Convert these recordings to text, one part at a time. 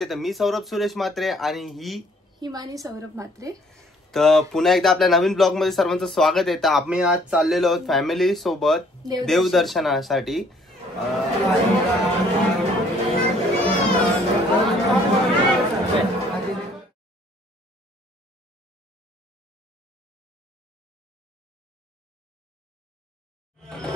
मी सौरभ सुरेश म्हात्रे आणि ही हिमानी सौरभ म्हात्रे। तर पुन्हा एकदा आपल्या नवीन ब्लॉग मध्ये सर्वांचं स्वागत आहे। तर आम्ही आज चाललेलो आहोत फॅमिली सोबत देवदर्शनासाठी।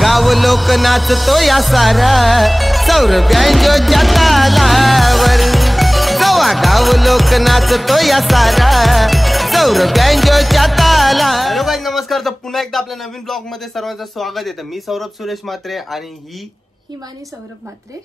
गाव लोक नाचतो या सारा सौरभ्यांच्या तालावर। जवा गाव लोक नाचतो या सारा सौरभ्यांच्या ताला। हॅलो गाईज, नमस्कार। तर पुन्हा एकदा आपल्या नवीन ब्लॉग मध्ये सर्वांचं स्वागत आहे। तर मी सौरभ सुरेश म्हात्रे आणि ही हिमानी सौरभ म्हात्रे।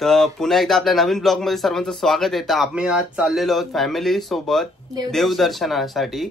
तर पुन्हा एकदा आपल्या नवीन ब्लॉग मध्ये सर्वांचं स्वागत आहे। तर आम्ही आज चाललेलो आहोत फॅमिली सोबत देवदर्शनासाठी।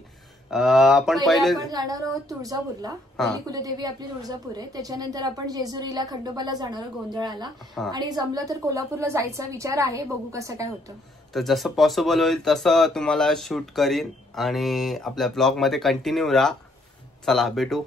आपण पहिले जाणार आहोत तुळजापूरला। पहिली कुलदेवी आपली तुळजापूर आहे। त्याच्यानंतर आपण जेजुरीला खंडोबाला जाणार आहोत, गोंधळाला, आणि जमलं तर कोल्हापूरला जायचा विचार आहे। बघू कसं काय होतं। तर जसं पॉसिबल होईल तसं तुम्हाला शूट करीन आणि आपल्या ब्लॉग मध्ये कंटिन्यू राहा। चला भेटू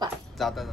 जाता जाता।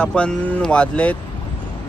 आपण वाजलेत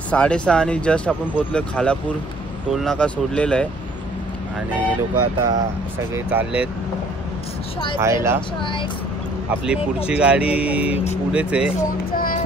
6:30 आणि जस्ट आपण पोहोचलोय खालापूर। टोल नाका सोडलेला आहे आणि लोक आता सगळे चाललेत खायला। आपली पुढची गाडी पुढेच आहे,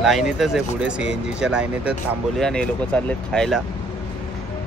लाईनीतच आहे, पुढे CNGच्या लाईनीतच थांबवली आणि हे लोक चाललेत खायला।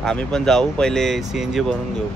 आम्ही पण जाऊ, पहिले CNG भरून घेऊ।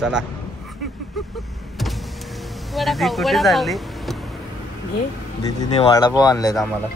चला। कुठे चालली? दीदीने वडापाव आणलेत आम्हाला।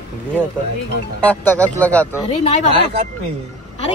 आता कसला खातो? अरे नाही बाबा, अरे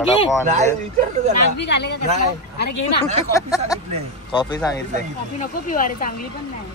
घे, कॉफी सांगितले। कॉफी नको पिवा रे, चांगली पण नाही।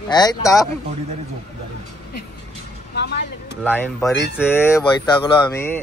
लाईन बरीच आहे, वैतागलो आम्ही।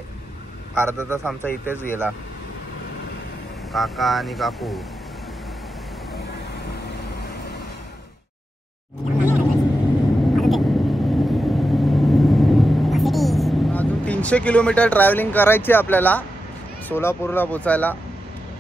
अर्धा तास आमचा इथेच गेला। काका आणि काकू अजून 300 किलोमीटर ट्रॅव्हलिंग करायची आपल्याला सोलापूरला पोचायला।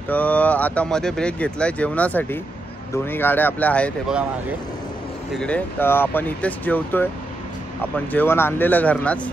तर आता मध्ये ब्रेक घेतलाय जेवणासाठी। दोन्ही गाड्या आपल्या आहेत, हे बघा मागे तिकडे। तर आपण इथेच जेवतोय, आपण जेवण आणलेलं घरनाच।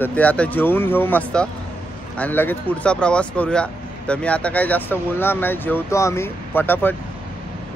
तर ते आता जेवून घेऊ मस्त आणि लगेच पुढचा प्रवास करूया। तर मी आता काही जास्त बोलणार नाही, जेवतो आम्ही पटापट,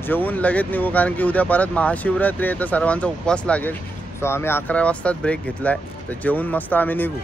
जेवून लगेच निघू, कारण की उद्या परत महाशिवरात्री आहे, तर सर्वांचा उपवास लागेल। सो आम्ही 11 वाजताच ब्रेक घेतलाय, तर जेवून मस्त आम्ही निघू।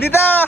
दीदा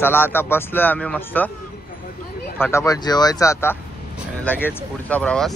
चला, आता बसलोय आम्ही मस्त, फटाफट जेवायचं आता आणि लगेच पुढचा प्रवास।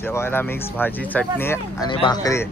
जेवायला मिक्स भाजी, चटणी आणि भाकरी आहे।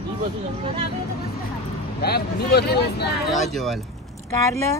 जेवायला कारलं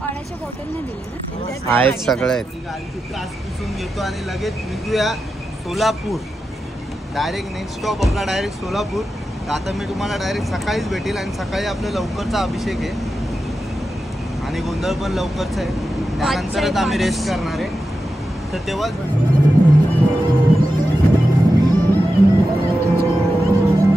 पाण्याच्या बॉटलने दिले ना, आहेत सगळे आहेत। गाडीची त्रास पुसून घेतो आणि लगेच निघूया सोलापूर। डायरेक्ट नेक्स्ट स्टॉप आपला डायरेक्ट सोलापूर। तर आता मी तुम्हाला डायरेक्ट सकाळीच भेटेल आणि सकाळी आपलं लवकरचा अभिषेक आहे आणि गोंधळ पण लवकरच आहे। त्यानंतरच आम्ही रेस्ट करणार आहे, तर तेव्हाच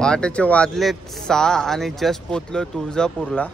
पहाटेचे वाजलेत 6 आणि जस्ट पोचलोय तुळजापूरला।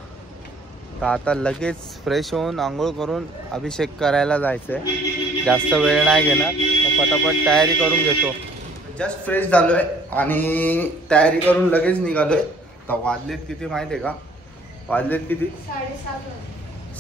तर आता लगेच फ्रेश होऊन आंघोळ करून अभिषेक करायला जायचंय. जास्त वेळ नाही घेणार, तर पटापट तयारी करून घेतो. जस्ट फ्रेश झालोय आणि तयारी करून लगेच निघालोय. तर वाजलेत किती माहिती आहे का? वाजलेत किती?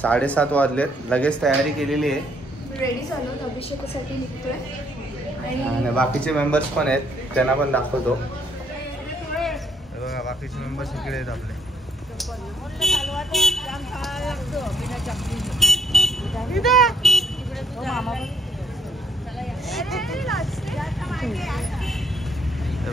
7:30 वाजलेत. लगेच तयारी केलेली आहे, रेडी झालो, अभिषेकासाठी निघतोय. आणि बाकीचे मेंबर्स पण आहेत, त्यांना पण दाखवतो. बघा बाकीचे मेंबर्स इकडे आहेत आपले.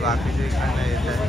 बाकीचे इकडनं येत आहे.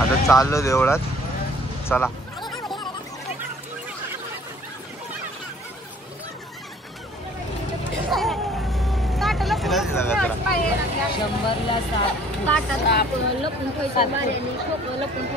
आता चाललो देवळात. चला.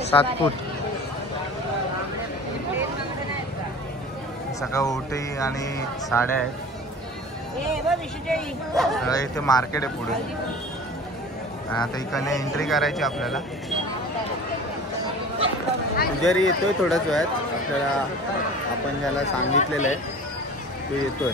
सात फूट. सगळं ओटी आणि साड्या आहेत. सगळं इथे मार्केट आहे पुढे. आणि आता इकडे एंट्री करायची आपल्याला. पुजारी येतोय थोड्याच वेळात. आपल्याला आपण ज्याला सांगितलेलं आहे तो येतोय.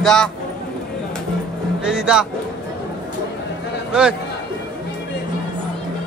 Dida, Dida,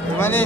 gimana?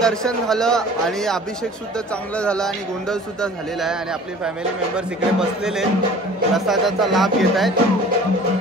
दर्शन झालं आणि अभिषेक सुद्धा चांगला झाला आणि गोंधळ सुद्धा झालेला आहे. आणि आपली फॅमिली मेंबर्स इकडे बसलेले आहेत, प्रसादाचा लाभ घेत आहेत.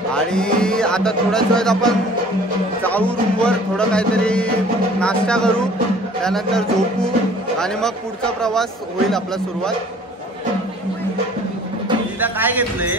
आणि आता थोड्याच वेळात आपण जाऊ रूमवर, थोडं काहीतरी नाश्ता करू, त्यानंतर झोपू आणि मग पुढचा प्रवास होईल आपला सुरुवात. दीदा काय घेतलंय?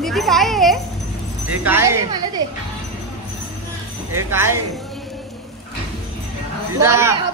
दीदी काय आहे हे? काय आहे हे? काय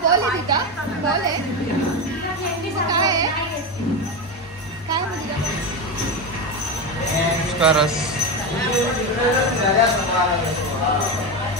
बॉल आहे का? बॉल आहे काय आहे? काय उसका रस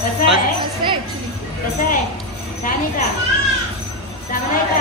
कसं आहे ऍक्च्युली? कसं आहे? छान आहे का? चांगलं आहे का?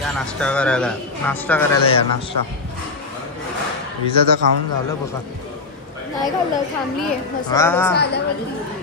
या नाश्ता करायला या नाश्ता. विजाचा खाऊन झालं बघा. नाही खाल्लं, थांबली आहे.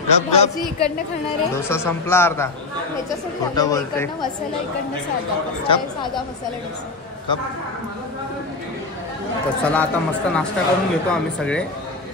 गप गप इकडनं खाणार आहे. डोसा संपला अर्धा. ह्याच्यासाठी खोटं बोलते. इकडनं मसाला, इकडनं साधा. कसा आहे साधा मसाला डोसा? कप. तर चला आता मस्त नाश्ता करून घेतो आम्ही सगळे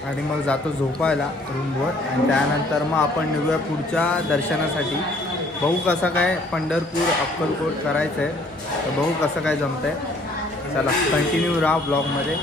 आणि मग जातो झोपायला रूमवर. आणि त्यानंतर मग आपण निघूया पुढच्या दर्शनासाठी. बघू कसं काय पंढरपूर अक्कलकोट करायचं आहे, तर बघू कसं काय जमतंय. चला कंटिन्यू राहा ब्लॉगमध्ये.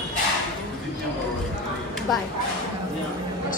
बाय.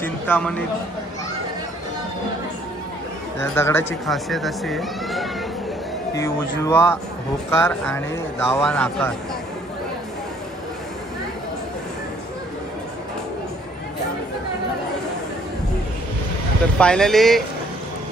चिंतामणी या दगडाची खासियत अशी आहे की उजवा होकार आणि डावा नाकार. तर फायनली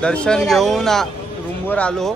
दर्शन घेऊन रूमवर आलो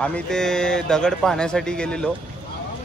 आम्ही. ते दगड पाहण्यासाठी गेलेलो,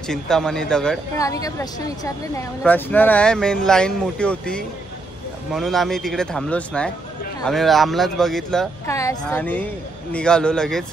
चिंतामणी दगड. पण आम्ही काही प्रश्न विचारले नाही. आम्हाला प्रश्न नाही, मेन लाईन मोठी होती म्हणून आम्ही तिकडे थांबलोच नाही. आम्ही आम्हालाच बघितलं काय असतं आणि निघालो लगेच,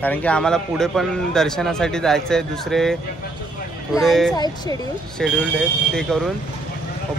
कारण की आम्हाला पुढे पण दर्शनासाठी जायचं आहे. दुसरे थोडे शेड्यूल्ड आहेत, ते करून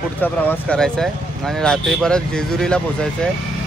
पुढचा प्रवास करायचा आहे आणि रात्री परत जेजुरीला पोचायचं आहे.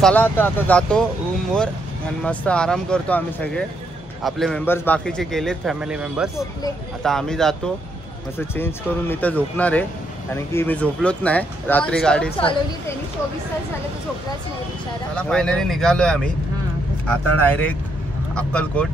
चला आता जातो रूमवर आणि मस्त आराम करतो आम्ही सगळे. आपले मेंबर्स बाकीचे गेलेत, फॅमिली मेंबर्स. आता आम्ही जातो मस्त चेंज करून. मी तर झोपणार आहे, कारण की मी झोपलोच नाही रात्री. गाडी चालवली त्यांनी 24 तास झाले तर झोपलाच नाही बिचारा. चला फायनली निघालोय आम्ही आता. डायरेक्ट अक्कलकोट,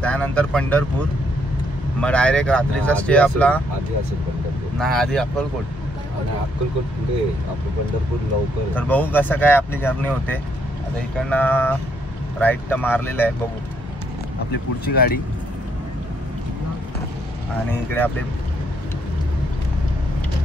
त्यानंतर पंढरपूर, मग डायरेक्ट रात्रीचा स्टे आपला. नाही, आधी अक्कलकोट, अक्कलकोट पुढे आपलं पंढरपूर लवकर. तर बघू कसं काय आपली जर्नी होते. आता इकडनं राईट तर मारलेलं आहे, बघू आपली पुढची गाडी. आणि इकडे आपले.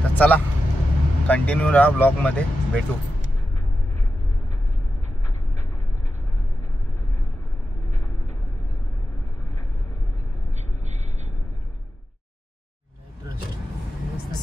तर चला कंटिन्यू राहा ब्लॉगमध्ये, भेटू.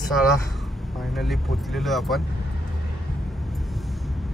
चला फायनली पोचलेलो आपण.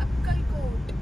अक्कलकोट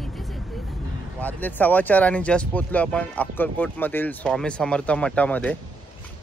इथेच येते ना. वाजलेत 4:15 आणि जस्ट पोचलो आपण अक्कलकोट मधील स्वामी समर्थ मठामध्ये.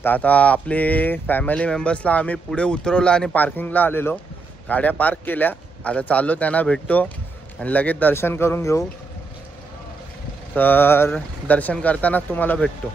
तर आता आपले फॅमिली मेंबर्सला आम्ही पुढे उतरवलं आणि पार्किंगला आलेलो, गाड्या पार्क केल्या. आता चाललो, त्यांना भेटतो आणि लगेच दर्शन करून घेऊ. तर दर्शन करताना तुम्हाला भेटतो.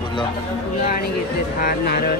फुलं आणि घेतले हार नारळ.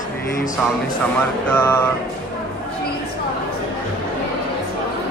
श्री स्वामी समर्थ.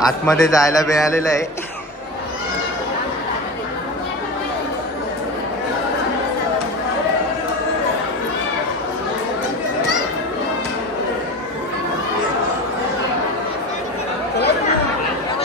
आतमध्ये जायला मिळालेलं आहे.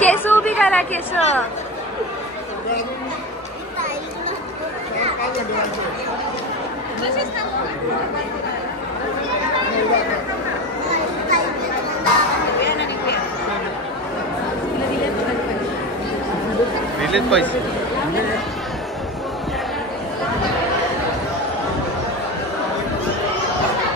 केस उभी करा, केस. दिलेत पैसे.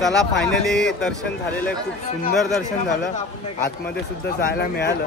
चला फायनली दर्शन झालेलं आहे. खूप सुंदर दर्शन झालं. आतमध्ये सुद्धा जायला मिळालं.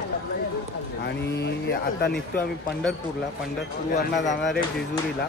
आणि आता निघतो आम्ही पंढरपूरला. पंढरपूरवरनं जाणार आहे जेजुरीला.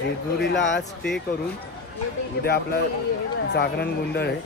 जेजुरीला आज स्टे करून उद्या आपला जागरण गोंधळ आहे.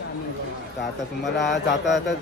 तर आता तुम्हाला जाता जाता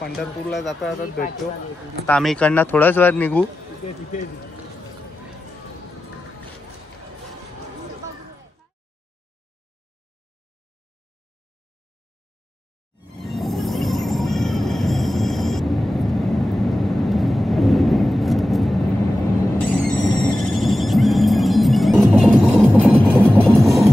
पंढरपूरला जाता जाता भेटतो. आता आम्ही इकडनं थोड्याच वेळात निघू.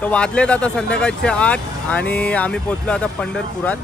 तर वाजलेत आता संध्याकाळचे 8 आणि आम्ही पोचलो आता पंढरपुरात.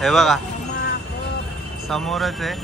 हे बघा समोरच आहे.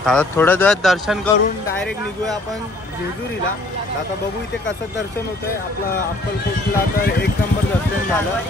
आता थोड्या वेळात दर्शन करून डायरेक्ट निघूया आपण जेजुरीला. आता बघू इथे कसं दर्शन होतंय. आपलं अक्कलकोटला तर 1 नंबर दर्शन झालं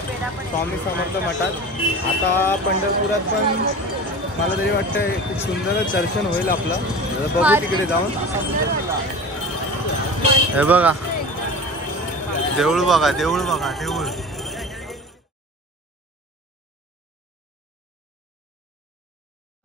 स्वामी समर्थ मठात. आता पंढरपुरात पण मला तरी वाटतं खूप सुंदरच दर्शन होईल आपलं. बघू तिकडे जाऊन. हे बघा देऊळ बघा, देऊळ बघा, देऊळ.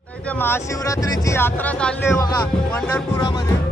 इथे महाशिवरात्रीची यात्रा चालली आहे बघा पंढरपुरामध्ये.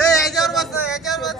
याच्यावर बस, याच्यावर बस.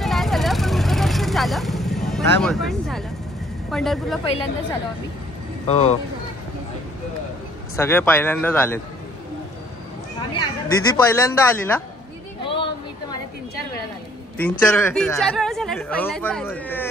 काय झालं पण उपदर्शन झालं काय बोलतो पण झालं. पंढरपूरला पहिल्यांदा झालो आम्ही. हो सगळे पहिल्यांदाच आलेत. दीदी पहिल्यांदा आली ना? हो मी तर माझ्या 3-4 वेळा झाले. 3-4 वेळा. 3-4 वेळा झाला हो पहिल्यांदा पण आली. बोलते.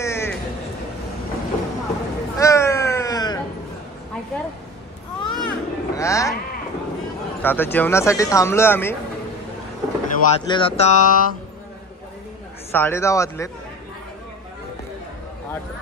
आता जेवणासाठी थांबलोय आम्ही आणि वाजलेत आता 10:30 वाजलेत.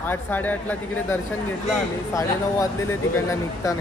8-8:30ला तिकडे दर्शन घेतलं आम्ही. 9:30 वाजलेले तिकडनं निघता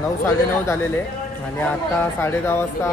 9-9:30 झालेले आणि आता 10:30 वाजता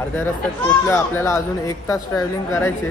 अर्ध्या रस्त्यात पोचलो. आपल्याला अजून 1 तास ट्रॅव्हलिंग करायचे.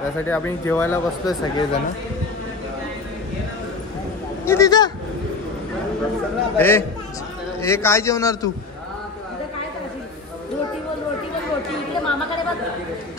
त्यासाठी आम्ही जेवायला बसलोय सगळेजण. हे काय जेवणार तू?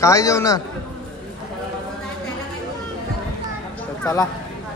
काय जेवणार? तर चला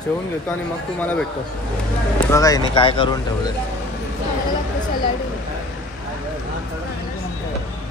जेवून घेतो आणि मग तुम्हाला भेटतो. बघा हिने काय करून ठेवलं.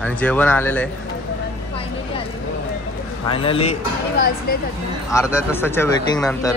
आणि जेवण आलेलं आहे फायनली. अर्ध्या तासाच्या वेटिंग नंतर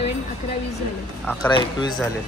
11:21 झाले.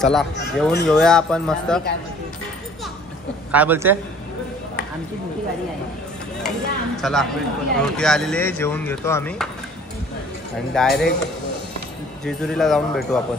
चला जेवून घेऊया आपण मस्त. काय बोलते? आमची मोठी गाडी आहे. चला रोटी आलेली आहे, जेवून घेतो आम्ही आणि डायरेक्ट जेजुरीला जाऊन भेटू आपण.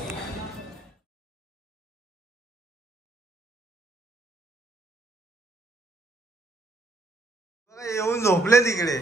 येऊन झोपले तिकडे.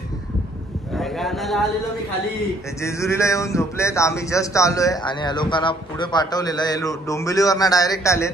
आलेलो मी खाली. जेजुरीला येऊन झोपलेत. आम्ही जस्ट आलोय आणि या लोकांना पुढे पाठवलेलं आहे. डोंबिवलीवरनं डायरेक्ट आलेत.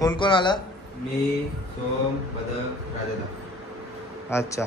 कोण कोण आलं? मी, सोम, पदक, राजादा. अच्छा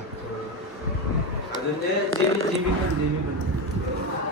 अजून जेबी पण.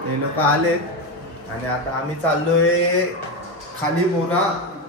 हे लोक आलेत आणि आता आम्ही चाललोय खाली बोना,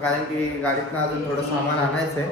कारण की गाडीतनं अजून थोडं सामान आणायचंय.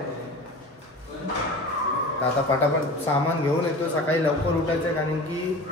तर आता पटापट सामान घेऊन येतो. सकाळी लवकर उठायचं कारण की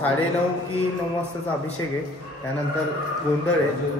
9:30 की 9 वाजताचा अभिषेक आहे. त्यानंतर गोंधळ आहे.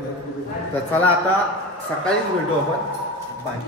तर चला आता सकाळीच भेटू आपण. बाय.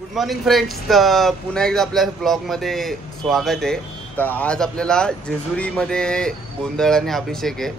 Good morning friends. तर पुन्हा एकदा आपल्या ब्लॉगमध्ये स्वागत आहे. तर आज आपल्याला जेजुरीमध्ये गोंधळ आणि अभिषेक आहे.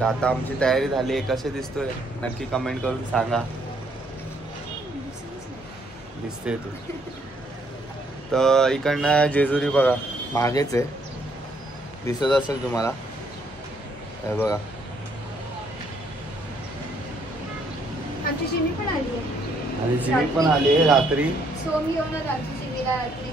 तर आता आमची तयारी झाली आहे. कसे दिसतोय नक्की कमेंट करून सांगा. दिसते तू. तर इकडनं जेजुरी बघा मागेच आहे, दिसत असेल तुम्हाला. हे बघा आमची चिमी पण आली आहे आणि जिमी पण आली आहे रात्री. सोम घेऊन आमची चिमीला रात्री.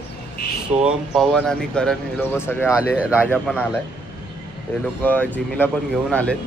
सोम, पवन आणि करण हे लोक सगळे आले. राजा पण आलाय. हे लोक जिमीला पण घेऊन आलेत.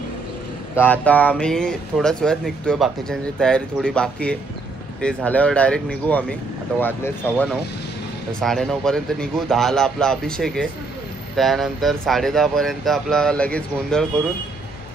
तर आता आम्ही थोड्याच वेळात निघतोय. बाकीच्यांची तयारी थोडी बाकी आहे. ते झाल्यावर डायरेक्ट निघू आम्ही. आता वाजले 9:15 तर 9:30पर्यंत निघू. 10ला आपला अभिषेक आहे. त्यानंतर 10:30पर्यंत आपला लगेच गोंधळ करून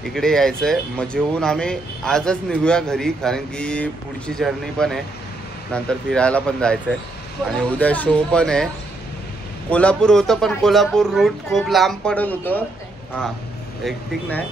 इकडे यायचं आहे. मग जेवून आम्ही आजच निघूया घरी, कारण की पुढची जर्नी पण आहे. नंतर फिरायला पण जायचं आहे आणि उद्या शो पण आहे. कोल्हापूर होतं पण कोल्हापूर रूट खूप लांब पडत होतं. हां एकटिक नाही,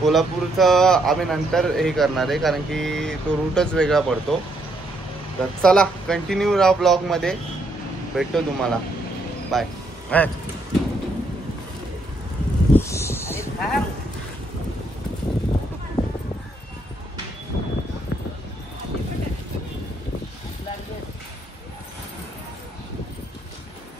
कोल्हापूरचं आम्ही नंतर हे करणार आहे, कारण की तो रूटच वेगळा पडतो. तर चला कंटिन्यू राहा ब्लॉगमध्ये. भेटतो तुम्हाला. बाय.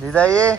दिदा ये,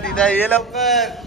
दिदा ये लवकर.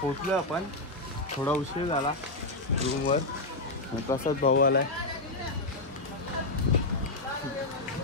पोचलो आपण. थोडा उशीर झाला रूमवर. प्रसाद भाऊ आलाय.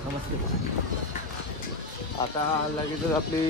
नमस्ते. आता लगेचच आपली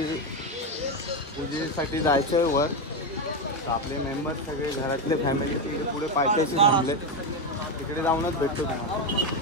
पूजेसाठी जायचं आहे वर. तर आपले मेंबर सगळे घरातले फॅमिली तिकडे पुढे पायथ्याशी थांबले. तिकडे जाऊनच भेटतो तुम्हाला.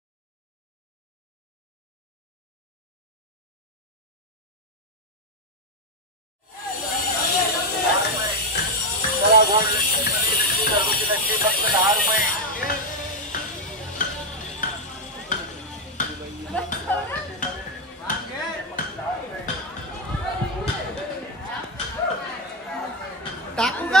टाकू का?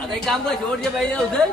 आता एक काम कर, छोड़ दे भाई उधर.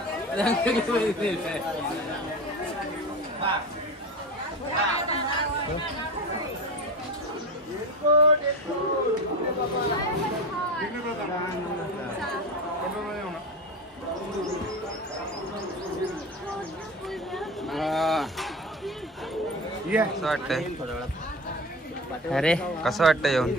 अरे कसं वाटतं येऊन?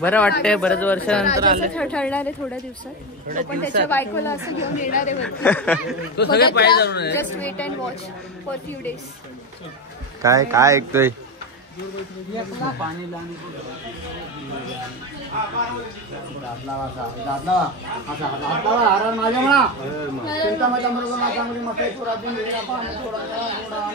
बरं वाटतंय. बरेच वर्षानंतर आले. ठरणार आहे थोड्या दिवसात. पण त्याच्या बायकोला असं घेऊन येणार आहे. तो सगळे पाय धरून just wait and watch for few days. काय काय ऐकतोय?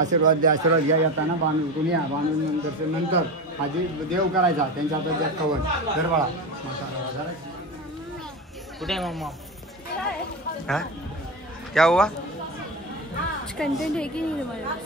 आशीर्वाद द्या, आशीर्वाद घ्या. येताना बांधून या, बांधून दर्शन नंतर आधी देव करायचा त्यांच्या हातात द्या कवन गरबाळा. कुठे आहे मम्मा? क्या हुआ? कंटेंट है कि नहीं तुम्हारे पास?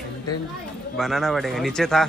कंटेंट बनाना पड़ेगा, नीचे था।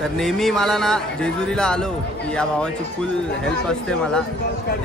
तर नेहमी मला ना जेजुरीला आलो की या भावाची फुल हेल्प असते मला.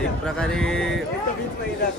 एक प्रकारे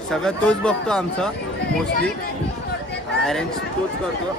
सगळं तोच बघतो आमचं, मोस्टली अरेंज तोच करतो.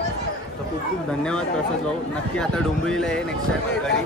तर खूप खूप धन्यवाद प्रसाद भाऊ. नक्की आता डोंबिवलीला आहे नेक्स्ट टाइम घरी.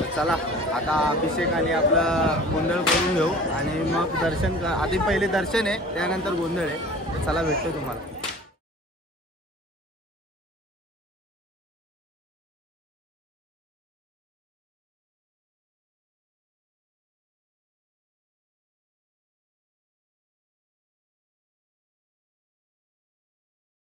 तर चला आता अभिषेक आणि आपलं गोंधळ करून घेऊ आणि मग दर्शन आधी पहिले दर्शन आहे त्यानंतर गोंधळ आहे. तर चला भेटतो तुम्हाला.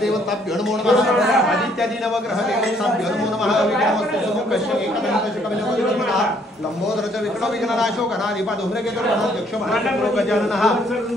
देवताभ्यो नमो नमः. आदित्यादि नवग्रह देवताभ्यो नमो नमः. विघ्नमस्तु सुमुखस्य एकदन्तशकविलवग्रहः लम्बोदरच विघ्नविघ्ननाशो घनाधिपा धूम्रकेतुर्गणाध्यक्ष महाचक्रो गजाननः.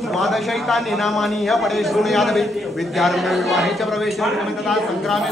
द्वादशैतानि नामानि ह्य पडे शृणुयादपि विद्यारम्भे विवाहे च प्रवेशे तथा संग्रामे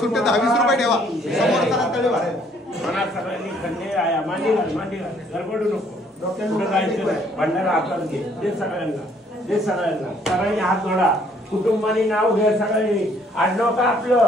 सुट्टे 10-20 रुपये ठेवा समोर तळी भरायला. मला सगळ्यांनी खंडे आया मांडी घाल गडबडू नको. कुठं जायचं भंडारा हातात घे. दे सगळ्यांना सगळ्यांनी हात जोडा. कुटुंबानी नाव घे सगळ्यांनी. आडनाव का आपलं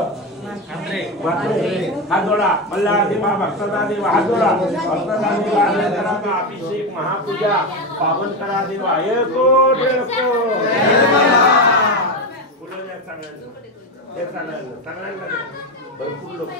म्हात्रे. हात जोडा. मल्हारदेवा भक्तदादेव हात जोडा. भक्तदादेवा अभिषेक महापूजा पावन करा देवा. एकोट सगळ्यांना भरपूर लोक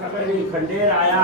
सगळ्यांनी खंडेर आया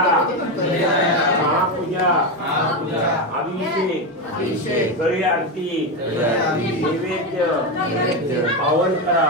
महापूजा अभिषेक गळी आरती नैवेद्य पावन करा.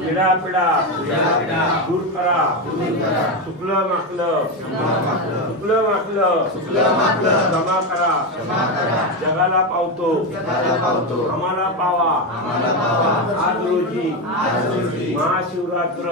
पिढा दूर करा. चुकलं माकलं क्षमा करा. जगाला पावतो आम्हाला पावा. आज रोजी महाशिवरात्र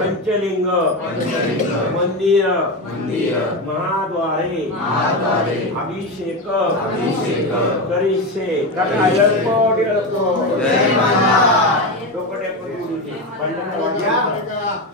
पंचलिंग मंदिर महाद्वारे अभिषेक करिष्ये.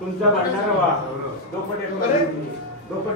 तुमचा भंडारा वा. डोकटे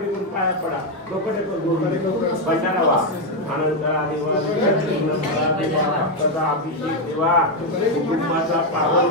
करून पाया पडा. डोकटे करून भंडारा वा. आनंद करा देवा. अभिषेक देवा. कुटुंबाचा पावन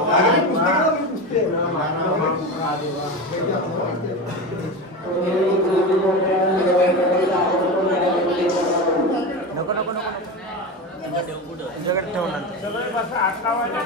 सगळे बसा, हात लावायला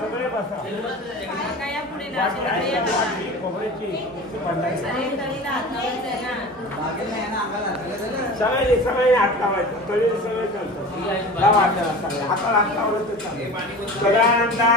सगळे बसा. सगळे हात लावायचं, तळी सगळे चालतं. लावा हाताला हात लावलं तर चालेल. सगळ्यांना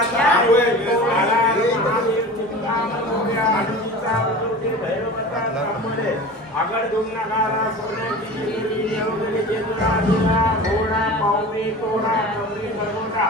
आगड डोंगनागारा सोन्याची घोडा पावणे तोडा कमरी गरगोटा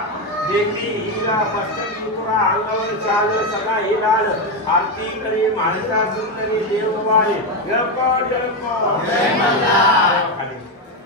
देवी हिरा मस्तक तुरा अंगावर चाल सगळा हिराल आरती करी माणसा सुंदरी देववारी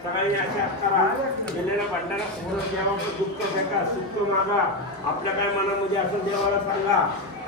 सगळ्यांनी अशा करा. गेलेला भंडारा पूर्ण देवा दुःख फेका सुख मागा. आपल्या काय मनामध्ये असं देवाला सांगा.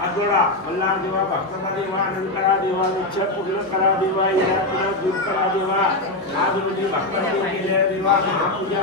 आजोडा अल्लाह देवा, भक्ताचा देवा, अनंतरा देवा, इच्छा पूर्ण करा देवा, या पुन्हा दूर करा देवा. आज म्हणजे भक्तांनी केलेल्या देवा, महापूजा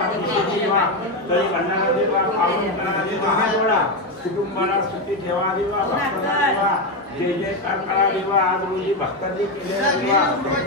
देवा, तरी भंडारा देवा, पावन करा देवा. आजोडा कुटुंबाला सुखी ठेवा देवा, भक्ताचा देवा, जय जयकार करा देवा. आज रोजी भक्तांनी केलेल्या देवा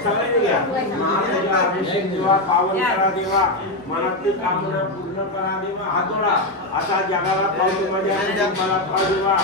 सगळे घ्या. महापूजा अभिषेक देवा, पावन करा देवा, मनातली कामना पूर्ण करा देवा. आजोडा आता जगाला पावते माझ्या मला पाव देवा.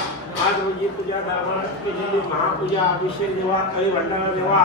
आज रोजी तुझ्या दरबारात केलेली महापूजा अभिषेक देवा, काही भंडारा देवा,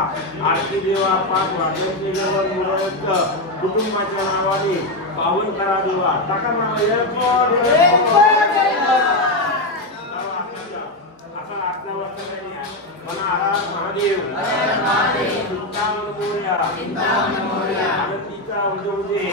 आरती देवा, 5 वाजण्याचे जेवण मुहूर्त कुटुंबाच्या नावाने पावन करा देवा. टाका नाव आता 11 वाजता मला महादेव चिंतामण मोरया आनंदीचा उजवणे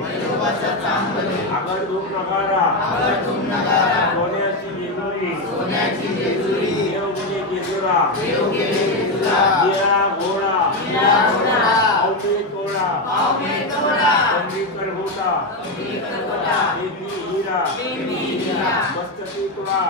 भैरवाचा चांबले आगड धूम नगारा सोन्याची जेजुरी देवगिरी जेजुरा दिया घोडा पावमे तोडा पंडितकर घोटा देवी हिरा मस्तकी तुला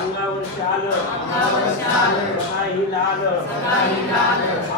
अंगावर शाल सगळी लाल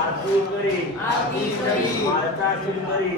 आरती करी मालता सुंदरी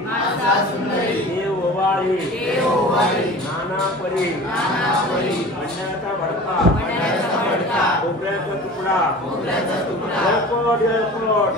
देव ओवाळी नाना परी अंड्याचा भडका खोबऱ्याचा तुकडा जयकोट जयकोट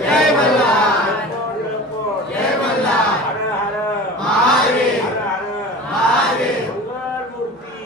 हर हर हर हर मंगल मूर्ती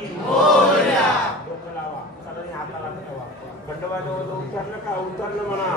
खंडोबाजवळ उतरलं का? उतरलं म्हणा.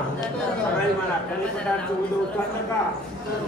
सगळी म्हणा कलिपटाचं उद्या उतरलं का?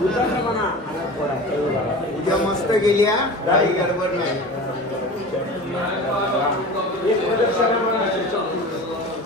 उतरलं म्हणा. उद्या मस्त गेली, काही गडबड नाही. एक प्रदक्षिणा म्हणा.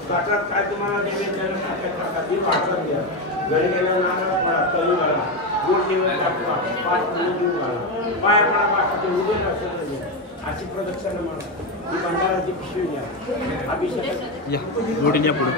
घाटात काय तुम्हाला देण्याच्या पाठवत घ्या. घरी गेल्या नाना पडा, तळी घाला, गोड जेवण दाखवा, 5 मुलं देऊन घाला, पाय पडा, पाठाचे उदय नसेल अशी प्रदक्षिणा म्हणा. ही भंडाराची पिशवी घ्या. अभिषेक गोडीच्या पुढे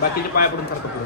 बाकीचे पाय पडून सारखं पुढे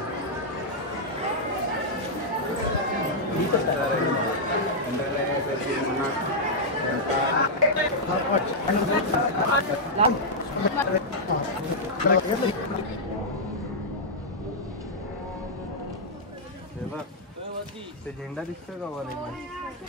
ते झेंडा दिसतोय का वर एकदम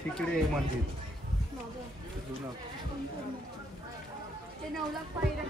तिकडे मंदिर ते 9 लाख पायऱ्या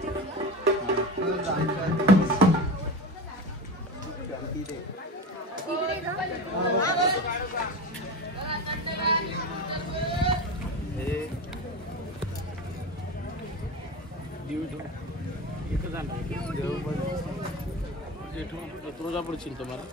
तुळजापूर चिंतो मला.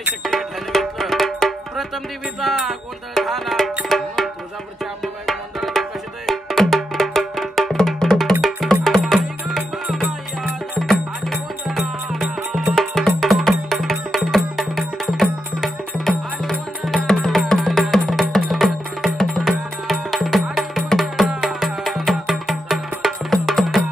आदिमाई शक्ती विठ्ठलाने घेतलं. प्रथम देवीचा गोंधळ झाला. तुळजापूरच्या अंबाबाई गोंधळ कशी ते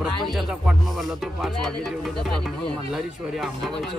प्रपंचाचा क्वाटमा भरला तो 5 वाजे जेवढे जातात म्हणून मल्हारीश्वरी अंबाबाईचं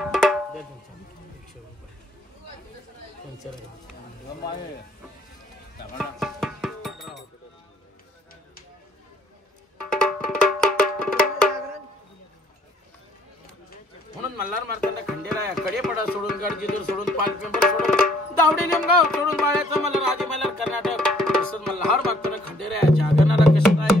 म्हणून मल्हार मारताना खंडेराया कडेपडा सोडून गडजिदूर सोडून पालपेंबर सोडून दावडे लिंगाव सोडून बाळ्याचं मल्हार आधी मल्हार कर्नाटक तसंच मल्हार मारताना खंडेराया जागनाला कशात आहे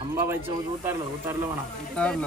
अंबाबाईचं उतारलं म्हणा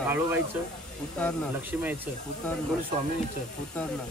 काळूबाईचं उतारलं लक्ष्मीबाईचं उतारलं कुलस्वामिनीचं उतारलं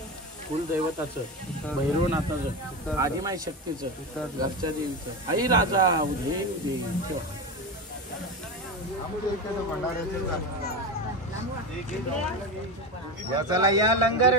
कुलदैवताचं भैरवनाथाचं आदिमाई शक्तीचं घरच्या देवीचं आई राजा उदे उदे चला या लंगर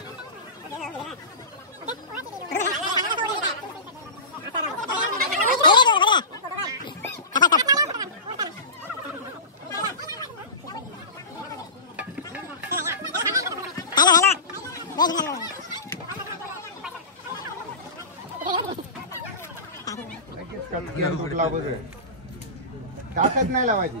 ताकद नाही लावायची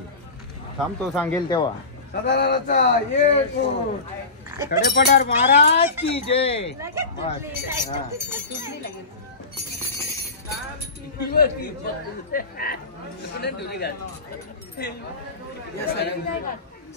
थांब तो सांगेल तेव्हा कडेपठार महाराज की जय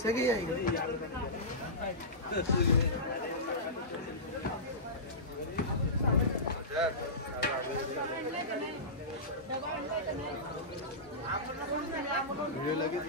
सगळी लगेच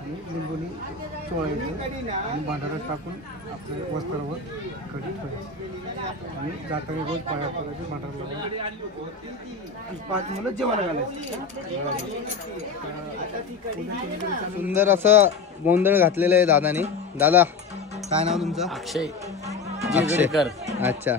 आणि लिंबूनी चोळायचं आणि भांडारात टाकून आपल्या वस्त्रावर कधी ठेवायचं आणि जाताना रोज पाया पडायचं भांडार लावून आणि 5 मुलं जेवायला घालायचं. सुंदर असं गोंधळ घातलेलं आहे दादानी. दादा काय नाव तुमचं? अक्षय जेजुरीकर. अच्छा,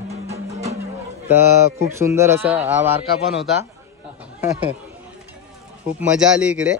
तर खूप सुंदर असा हा वारका पण होता. खूप मजा आली इकडे.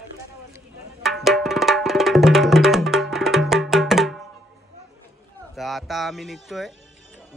तर आता आम्ही निघतोय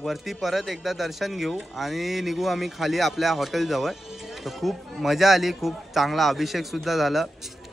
वरती, परत एकदा दर्शन घेऊ आणि निघू आम्ही खाली आपल्या हॉटेल जवळ. तर खूप मजा आली, खूप चांगला अभिषेक सुद्धा झाला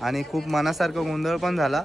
आणि खूप मनासारखं गोंधळ पण झाला.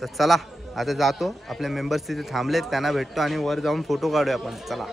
तर चला आता जातो, आपले मेंबर्स तिथे थांबलेत त्यांना भेटतो आणि वर जाऊन फोटो काढूया आपण. चला.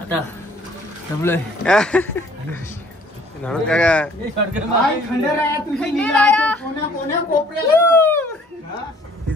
आता जमलोय.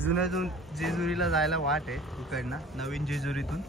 जुन्यातून जेजुरीला जायला वाट आहे इकडनं, नवीन जेजुरीतून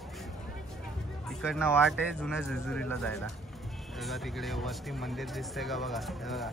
इकडनं वाट आहे जुन्या जेजुरीला जायला. बघा तिकडे वरती मंदिर दिसतंय का? बघा बघा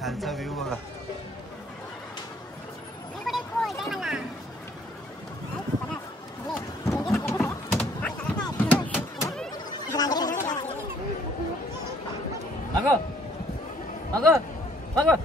खालचा व्ह्यू बघा.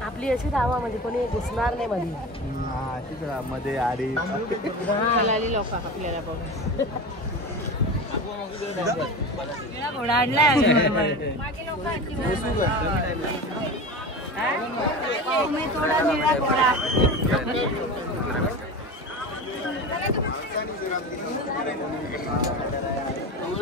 आपली अशी गावामध्ये कोणी घुसणार नाही मध्ये. मध्ये आडी लोक आपल्याला बघून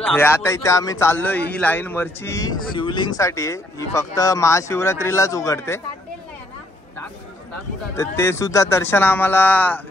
हे आता इथे आम्ही चाललोय, ही लाईन वरची शिवलिंग साठी, ही फक्त महाशिवरात्रीलाच उघडते. तर ते सुद्धा दर्शन आम्हाला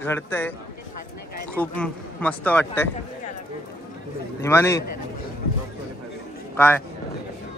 घडतंय, खूप मस्त वाटतंय. हिमानी काय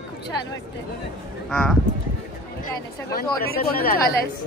खूप छान वाटतंय. हा काय नाही, सगळं ऑलरेडी बोलून झालंयस.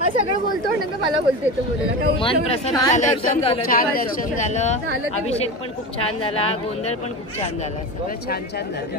हा सगळं बोलतो ना, मला बोलता येतं बोलायला. मन प्रसन्न झालं, एकदम खूप छान दर्शन झालं. अभिषेक पण खूप छान झाला, गोंधळ पण खूप छान झाला, सगळं छान छान झालं.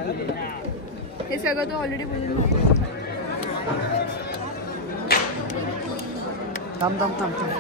हे सगळं तो ऑलरेडी बोलून. थांब थांब थांब थांब.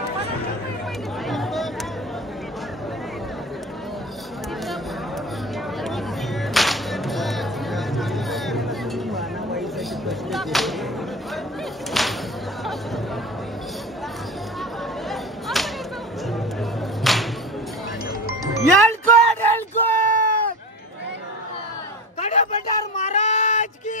महाराज की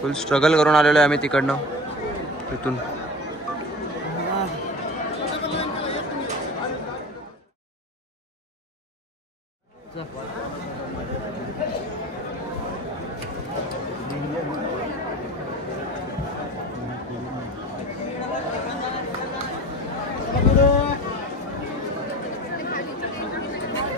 फुल स्ट्रगल करून आलेलो आहे आम्ही तिकडनं, तिथून.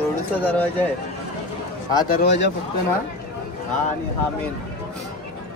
थोडासा दरवाजा आहे, हा दरवाजा फक्त ना, हा आणि हा मेन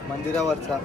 मंदिरावरचा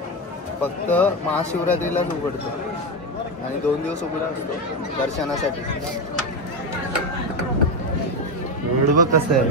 फक्त महाशिवरात्रीलाच उघडतो आणि 2 दिवस उघडा असतो दर्शनासाठी. रोड बघ कसं आहे,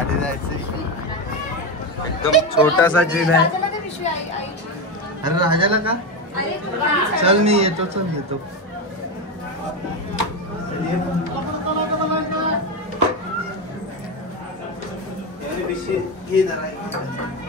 आधी जायचं एकदम छोटासा जिन आहे. अरे राजाला का? चल मी येतो, चल येतो.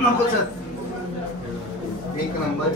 नको सर, एक नंबर.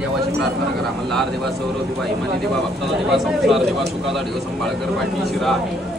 देवाची प्रार्थना करा. मल्हार देवा, सौरव देवा, इमानी देवा, भक्ताला देवा, संसार देवा, सुखाचा देव, संभाळकर पाठी शिरा,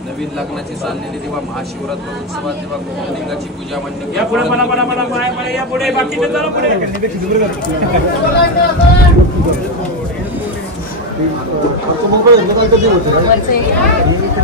नवीन लग्नाची चाललेली देवा, महाशिवरात्र उत्सवात देवा, गोपलिंगाची पूजा मान्य. या पुढे मला या पुढे बाकीचे चला पुढे.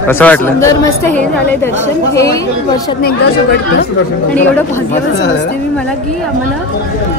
कसं वाटलं? सुंदर मस्त हे झालंय दर्शन. हे वर्षातून एकदाच उघडतं आणि एवढं भाग्यवान समजते मी मला की आम्हाला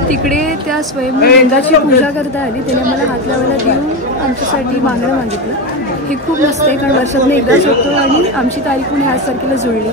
तिकडे त्या स्वयंलिंगाची पूजा करता आली. त्याने आम्हाला हात लावायला देऊन आमच्यासाठी मागणं मागितलं. हे खूप मस्त आहे कारण वर्षातून एकदाच होतो आणि आमची तारीख पण ह्याच तारखेला जुळली.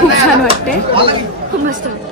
खूप छान वाटते, खूप मस्त वाटतं.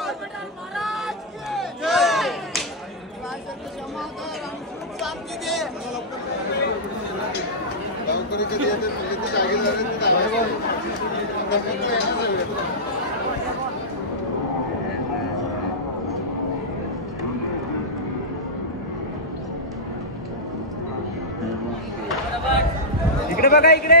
इकडे बघा, इकडे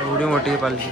एवढी मोठी पालखी.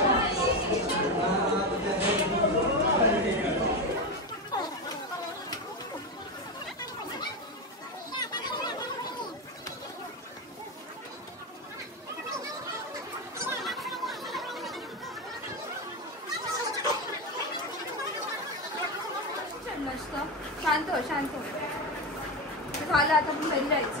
मस्त शांत शांत झालं. आता आपण घरी जायचं.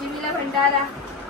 जिमीला भंडारा.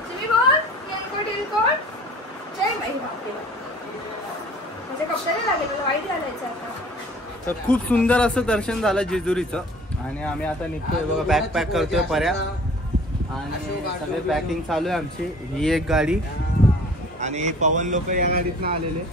जिमी बोल येलकोट येलकोट. जय माई बापरे, माझ्या कपड्याला लागेल, वाईट घालायचं आता. तर खूप सुंदर असं दर्शन झालं जेजुरीचं आणि आम्ही आता निघतोय बघा. बॅग पॅक करतोय पर्या आणि सगळे पॅकिंग चालू आहे आमची. ही एक गाडी आणि पवन लोक या गाडीतनं आलेले.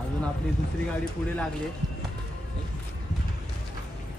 अजून आपली दुसरी गाडी पुढे लागली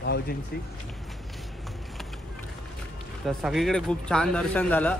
भाऊजींची. तर सगळीकडे खूप छान दर्शन झालं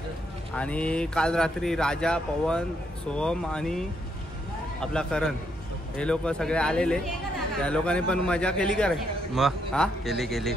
आणि काल रात्री राजा, पवन, सोहम आणि आपला करण हे लोक सगळे आलेले. त्या लोकांनी पण मजा केली का रे? मग हा केली.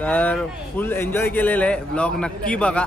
तर फुल एन्जॉय केलेलं आहे. ब्लॉग नक्की बघा.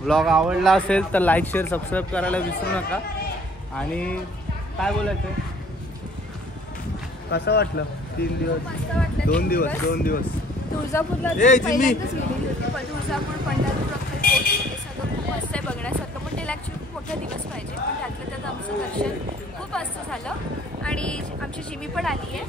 ब्लॉग आवडला असेल तर लाईक, शेअर, सबस्क्राईब करायला विसरू नका. आणि काय बोलायचं, कसं वाटलं? 3 दिवस 2 दिवस तुळजापूरला पहिल्यांदाच गेलेली होती. पण तुळजापूर, पंढरपूर, अक्कलकोट हे सगळं खूप मस्त आहे बघण्यासारखं. पण त्याला ॲक्च्युली खूप मोठा दिवस पाहिजे. पण त्यातलं त्यात आमचं दर्शन खूप मस्त झालं आणि आमची जिमी पण आली आहे.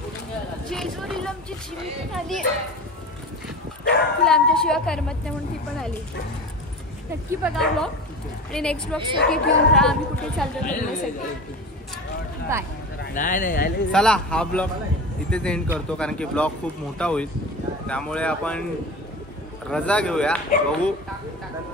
जेजुरीला आमची जिमी पण आली आहे. तुला आमच्याशिवाय करमत नाही म्हणून ती पण आली. नक्की बघा ब्लॉग आणि नेक्स्ट ब्लॉगसाठी घेऊन राहा. आम्ही कुठे चालतो बघण्यासाठी. बाय. नाही चला हा ब्लॉग इथेच एंड करतो कारण की ब्लॉग खूप मोठा होईल. त्यामुळे आपण रजा घेऊया. बघू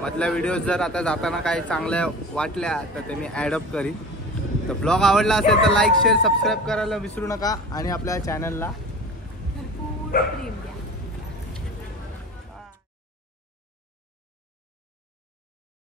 मधल्या व्हिडिओ जर आता जाताना काही चांगल्या वाटल्या तर ते मी ॲडअप करीन. तर ब्लॉग आवडला असेल तर लाईक, शेअर, सबस्क्राईब करायला विसरू नका आणि आपल्या चॅनलला भरपूर प्रेम द्या.